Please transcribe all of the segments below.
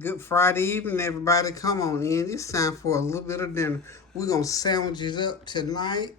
Good Friday evening, everybody. Come on in. It's time for a little bit of dinner. We're going to sandwich it up tonight.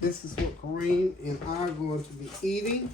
This is what Kareem and I are going to be eating.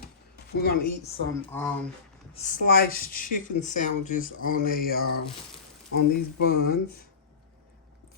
We're going to eat some sliced chicken sandwiches on these buns.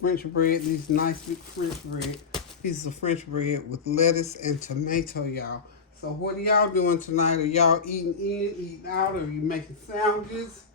French bread, these nice big French bread. Pieces of French bread with lettuce and tomato, y'all. So what are y'all doing tonight? Are y'all eating in, eating out? Are you making sandwiches?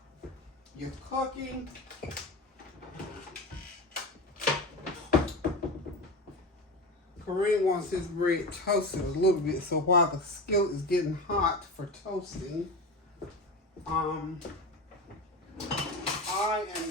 You're cooking. Kareem wants his bread toasted a little bit, so while the skillet is getting hot for toasting, I am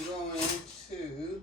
going to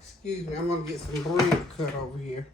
excuse me, I'm gonna get some bread cut over here.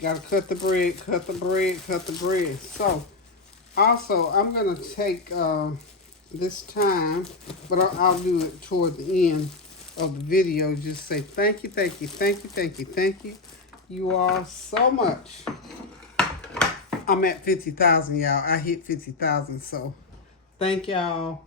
Gotta cut the bread, cut the bread, cut the bread. So, also, I'm going to take this time, but I'll do it toward the end of the video. Just say thank you, thank you, thank you, thank you, thank you. You all so much. I'm at 50,000, y'all. I hit 50,000, so thank y'all.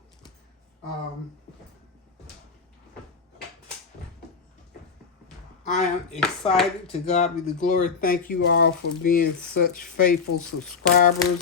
I am excited. To God be the glory. Thank you all for being such faithful subscribers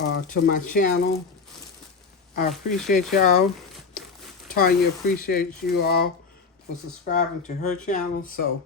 to my channel. I appreciate y'all. Tanya appreciates you all for subscribing to her channel. So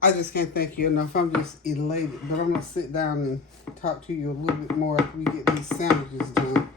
I just can't thank you enough. I'm just elated. But I'm going to sit down and talk to you a little bit more after we get these sandwiches done.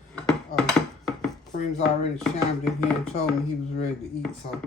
Kareem's already chimed in here and told me he was ready to eat. So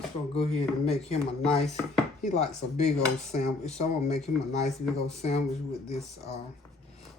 just gonna go ahead and make him a nice, he likes a big old sandwich, so I'm gonna make him a nice big old sandwich with this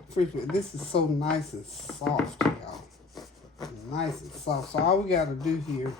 French bread. This is so nice and soft, y'all. Nice and soft. So all we gotta do here,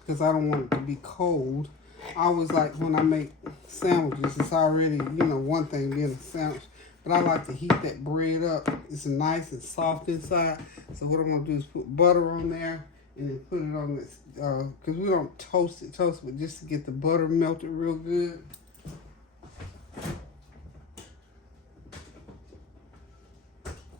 because I don't want it to be cold, I always like when I make sandwiches, it's already, one thing being a sandwich, but I like to heat that bread up. It's nice and soft inside. So what I'm gonna do is put butter on there and then put it on this, because we don't toast it, but just to get the butter melted real good.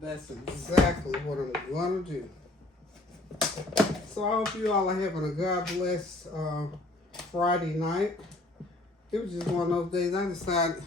That's exactly what I'm gonna do. So I hope you all are having a God bless Friday night. It was just one of those days I decided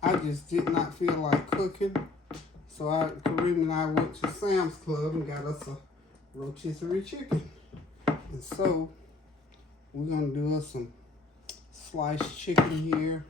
I just did not feel like cooking. So Kareem and I went to Sam's Club and got us a rotisserie chicken. And so we're gonna do us some sliced chicken here.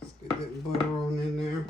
Let's get that butter on in there.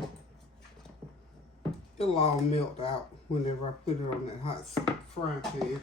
It'll all melt out whenever I put it on that hot frying pan.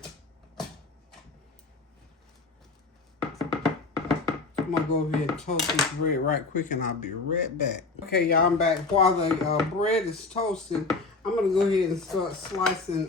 I'm gonna go ahead and toast this bread right quick and I'll be right back. Okay, y'all, I'm back. While the bread is toasting, I'm gonna go ahead and start slicing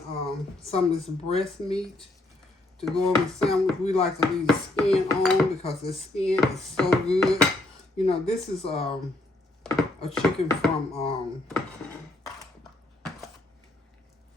some of this breast meat to go on the sandwich. We like to leave the skin on because the skin is so good. This is a chicken from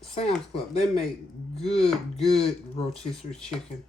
Sam's Club. They make good rotisserie chicken.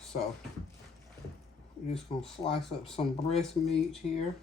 So we're just gonna slice up some breast meat here.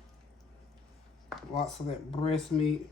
Lots of that breast meat.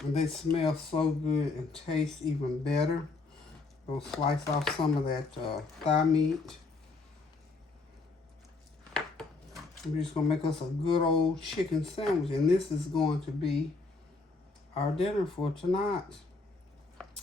And they smell so good and taste even better. Gonna slice off some of that thigh meat. We're just gonna make us a good old chicken sandwich. And this is going to be our dinner for tonight.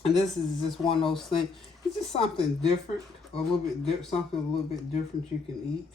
And this is just one of those things. It's just something different. Something a little bit different you can eat.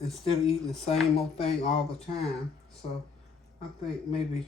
Instead of eating the same old thing all the time. So I think maybe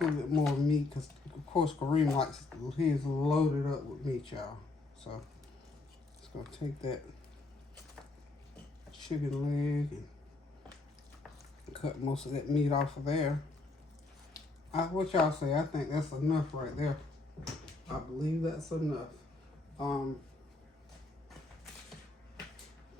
a little bit more meat, because of course Kareem likes his loaded up with meat, y'all. So just gonna take that chicken leg and cut most of that meat off of there. What y'all say? I think that's enough right there. I believe that's enough.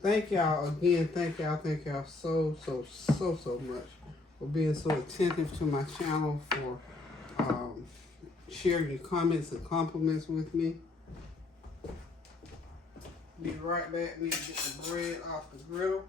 Thank y'all again. Thank y'all so much for being so attentive to my channel, for sharing your comments and compliments with me. Be right back. Need to get the bread off the griddle.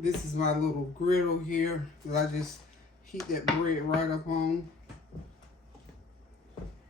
This is my little griddle here that I just heat that bread right up on.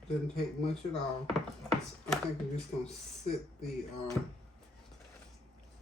Doesn't take much at all. I think I'm just gonna sit the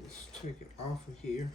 let's take it off of here.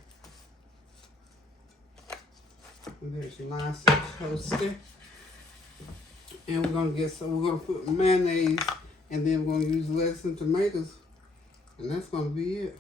And there's nice and toasty. And we're gonna put mayonnaise, and then we're gonna use lettuce and tomatoes, and that's gonna be it.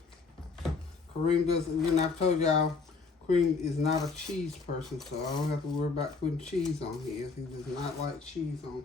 Kareem doesn't, and I've told y'all, Kareem is not a cheese person, so I don't have to worry about putting cheese on his. He does not like cheese on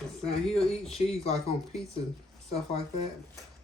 his sandwich. He'll eat cheese like on pizza and stuff like that,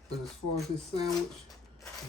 but as far as his sandwich,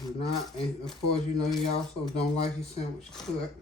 do not. And of course, you know, he also don't like his sandwich cut,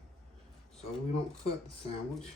so we don't cut the sandwich.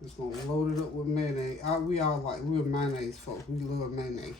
Just gonna load it up with mayonnaise. We're mayonnaise folks. We love mayonnaise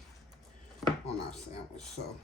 on our sandwich, so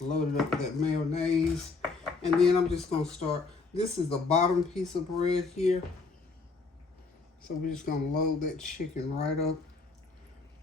load it up with that mayonnaise. And then I'm just gonna start. This is the bottom piece of bread here. So we're just gonna load that chicken right up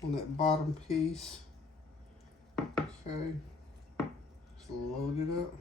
on that bottom piece. Okay. Just load it up.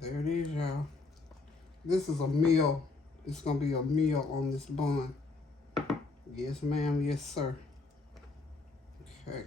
There it is, y'all. This is a meal. It's gonna be a meal on this bun. Yes, ma'am. Yes, sir. Okay.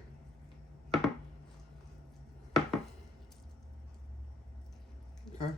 Okay.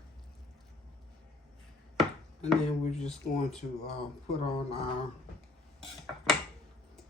And then we're just going to put on our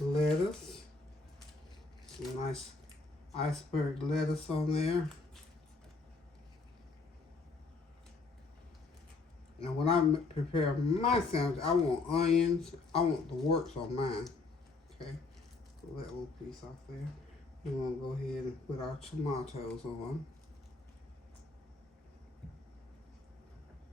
lettuce. Some nice iceberg lettuce on there. Now when I prepare my sandwich, I want onions. I want the works on mine. Okay. Put that little piece off there. We're going to go ahead and put our tomatoes on.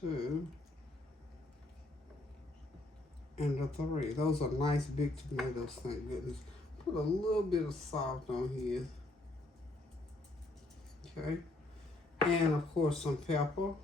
2 and the 3. Those are nice big tomatoes, thank goodness. Put a little bit of salt on here. Okay. And of course some pepper.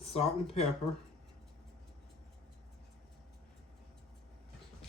Salt and pepper.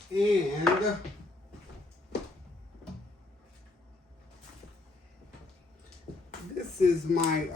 And this is my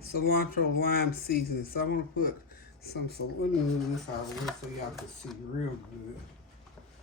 cilantro lime seasoning. So I'm gonna put some. So let me move this out of the way so y'all can see real good.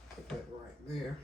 Put that right there.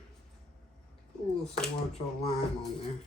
Put a little cilantro lime on there.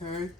Okay.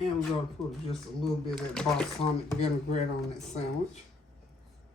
And we're going to put just a little bit of that balsamic vinaigrette on that sandwich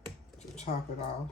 to top it off.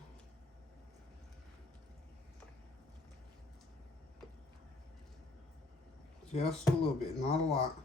Just a little bit, not a lot.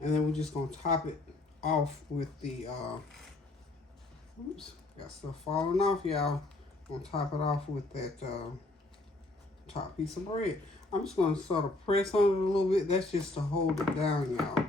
And then we're just going to top it off with the, oops, got stuff falling off, y'all. Going to top it off with that top piece of bread. I'm just going to sort of press on it a little bit. That's just to hold it down, y'all.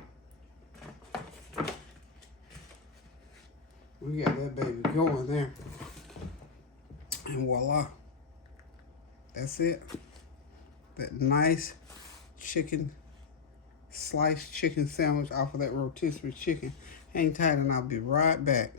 We got that baby going there. And voila. That's it. That nice chicken, sliced chicken sandwich off of that rotisserie chicken. Hang tight and I'll be right back.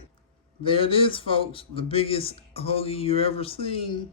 There it is, folks. The biggest hoagie you ever seen.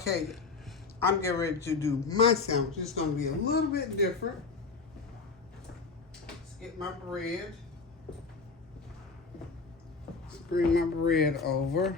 Okay, I'm getting ready to do my sandwich. It's going to be a little bit different. Let's get my bread. Bring my bread over.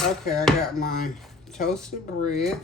Okay, I got my toasted bread.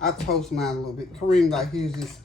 I toast mine a little bit. Kareem like his just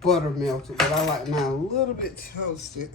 butter melted, but I like mine a little bit toasted.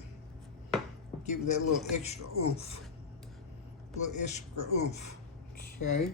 Give it that little extra oomph. A little extra oomph. Okay.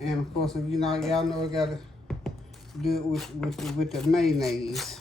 And of course, if you know, y'all know I gotta do it with the mayonnaise.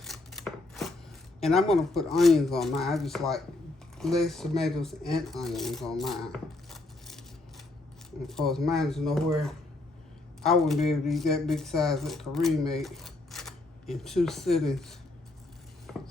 And I'm gonna put onions on mine. I just like lettuce, tomatoes, and onions on mine. And of course, mine is nowhere. I wouldn't be able to eat that big size that Kareem made in 2 sittings.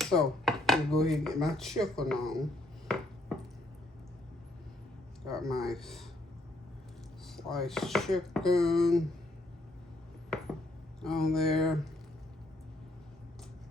So, I'm gonna go ahead and get my chicken on. Got my sliced chicken. on there.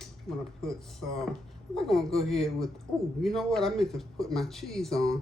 I'm gonna put some, I'm gonna go ahead with, oh, you know what? I meant to put my cheese on.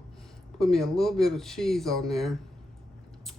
Put me a little bit of cheese on there.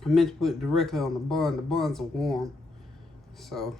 I meant to put it directly on the bun. The buns are warm. So,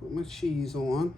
put my cheese on.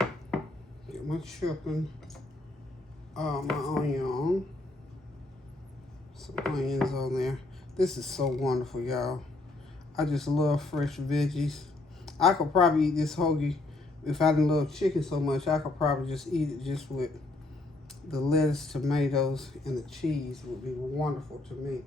Get my chicken. My onion. Some onions on there. This is so wonderful, y'all. I just love fresh veggies. I could probably eat this hoagie. If I didn't love chicken so much, I could probably just eat it just with the lettuce, tomatoes, and the cheese. Would be wonderful to me.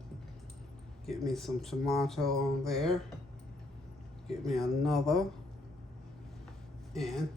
Get me some tomato on there. Get me another. And,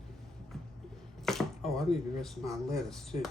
oh, I need the rest of my lettuce too.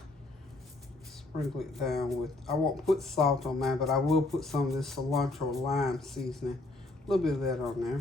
Sprinkle it down with, I won't put salt on mine, but I will put some of this cilantro lime seasoning. A little bit of that on there.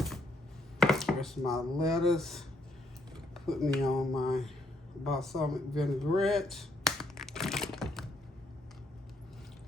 The rest of my lettuce. Put me on my balsamic vinaigrette.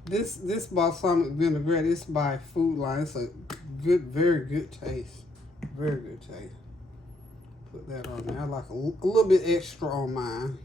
This balsamic vinaigrette is by Food Line. It's a good, very good taste. Very good taste. Put that on there. I like a little bit extra on mine.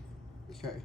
Okay.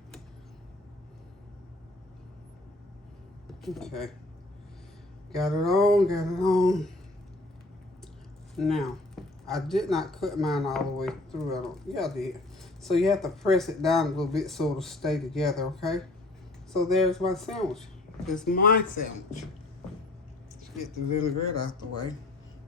Okay. Got it on. Now, I did not cut mine all the way through. Yeah, I did. So you have to press it down a little bit so it'll stay together, okay? So there's my sandwich. It's my sandwich. Let's get the vinaigrette out the way.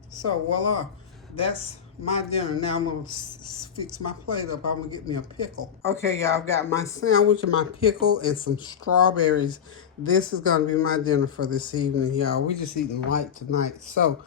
So voila, that's my dinner. Now I'm gonna fix my plate up. I'm gonna get me a pickle. Okay, y'all, I've got my sandwich and my pickle and some strawberries. This is gonna be my dinner for this evening, y'all. We just eating light tonight. So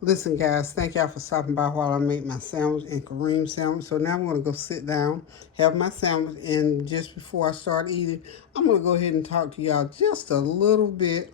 listen, guys, thank y'all for stopping by while I make my sandwich and Kareem's sandwich. So now I'm going to go sit down, have my sandwich, and just before I start eating, I'm going to go ahead and talk to y'all just a little bit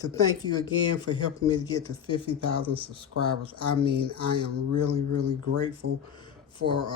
to thank you again for helping me to get to 50,000 subscribers. I mean, I am really, really grateful for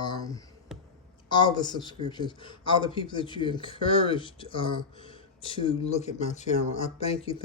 all the subscriptions, all the people that you encouraged to look at my channel. I thank you.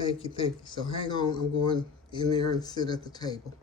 So hang on, I'm going in there and sit at the table.